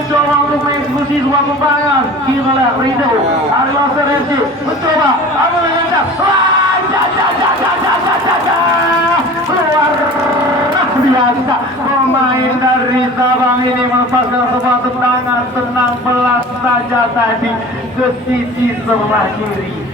mencoba untuk mengeksekusi sebuah pembangan. Kita lihat Rido, Ari Loser FC mencoba, ambil mengendap, keluar biasa. Pemain dari Sabang ini melepaskan sebuah tendangan tenang belas saja tadi ke sisi sebelah kiri.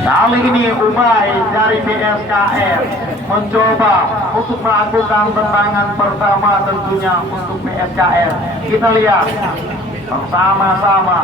Kali ini Ubay dari PSKS mencoba untuk melakukan tendangan pertama tentunya untuk PSKS. Kita lihat bersama-sama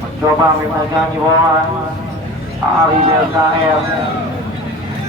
mencoba memegangi bola dari PSKS.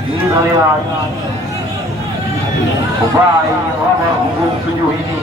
Kita lihat Ubay nomor punggung 7 ini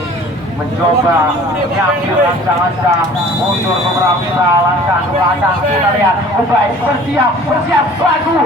mencoba mengambil ancang-ancang mundur beberapa langkah ke belakang. Kita lihat Ubay bersiap lagu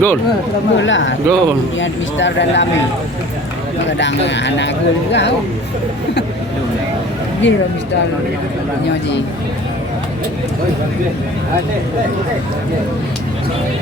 Gol. Gol. Niat Mister dan Lami. Kadang anak gol juga. Dia Mister Nyoji.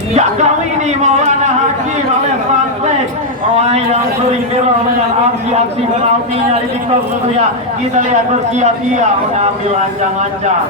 Ya, kali ini Maulana Hakim alias Franklin pemain yang sering viral dengan aksi-aksi penaltinya di TikTok tentunya. Kita lihat bersiap-siap mengambil ancang-ancang.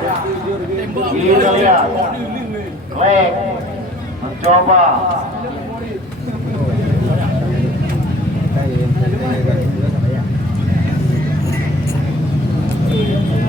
Kita lihat Klek mencoba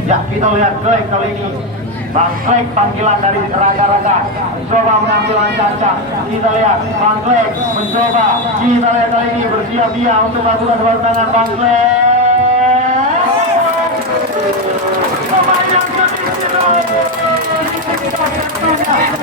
ya, kita lihat Klek kali ini. Bang Klek panggilan dari raga-raga mencoba mengambil ancang-ancang. Kita lihat Bang Klek mencoba. Kita lihat kali ini bersiap-siap untuk melakukan serangan Bang Klek. Pemain yang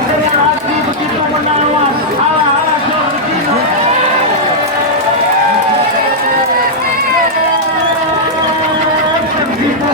dengan hati begitu menawan ala-ala Jorginho.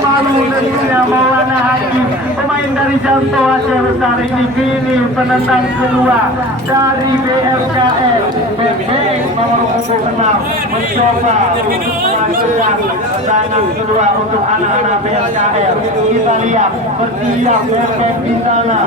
Malu tentunya Maulana Hakim, pemain dari Janto Aceh Besar ini kini penendang kedua dari BFKS. Bebek nomor punggung 6 mencoba untuk melakukan tendangan kedua untuk anak-anak BFKS. Kita lihat bersiap Bebek di sana.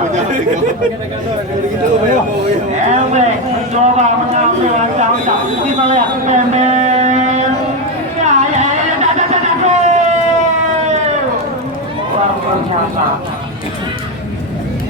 Bebek mencoba mengambil ancang-ancang. Kita lihat Bebek.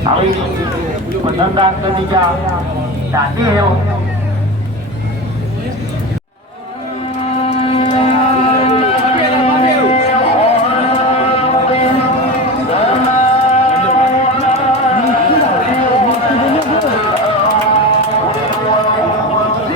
Kali ini menendang ketiga Daniel.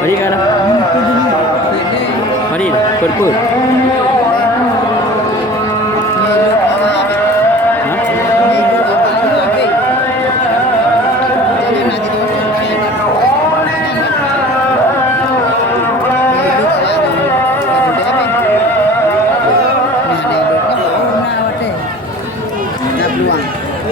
Mari kan? Mari, purpur.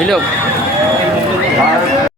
Belum.